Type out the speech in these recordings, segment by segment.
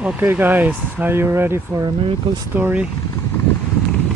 Okay guys, are you ready for a miracle story?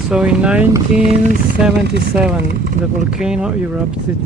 So in 1977 the volcano erupted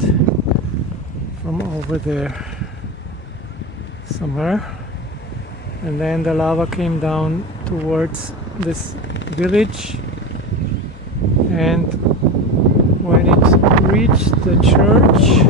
from over there somewhere, and then the lava came down towards this village, and when it reached the church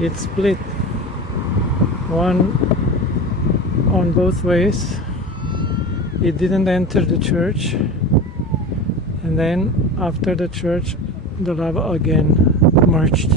it split one on both ways. It didn't enter the church, and then after the church the lava again merged.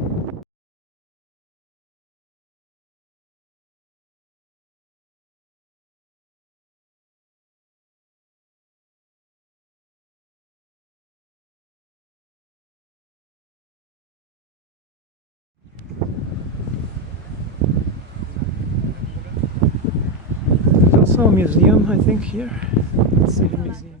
There's also a museum, I think, here. Let's see the museum.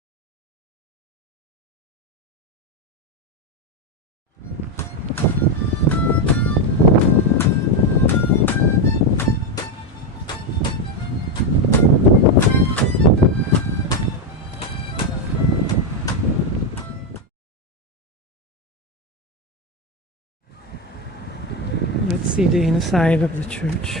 Let's see the inside of the church.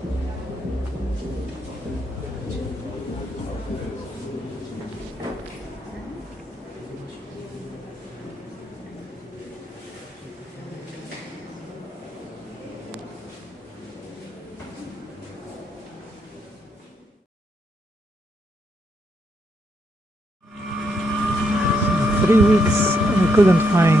For 3 weeks I couldn't find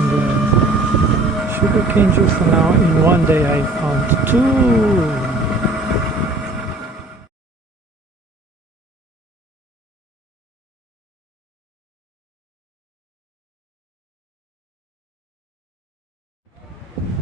sugarcane juice, and now in one day I found 2.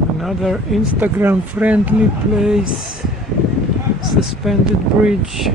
Another Instagram friendly place, suspended bridge.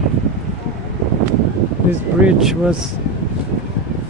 This bridge was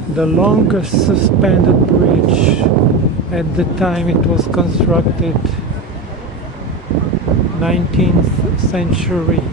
the longest suspended bridge at the time it was constructed, 19th century.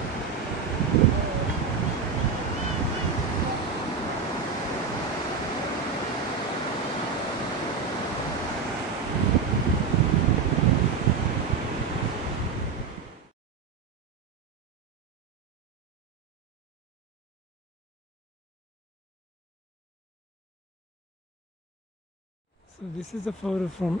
So this is a photo from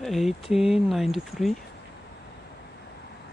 1893.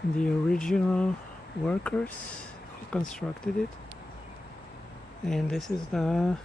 The original workers who constructed it, and this is the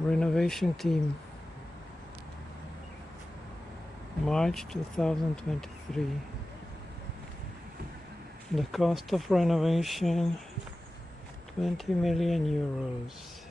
renovation team, March 2023. The cost of renovation, 20 million euros.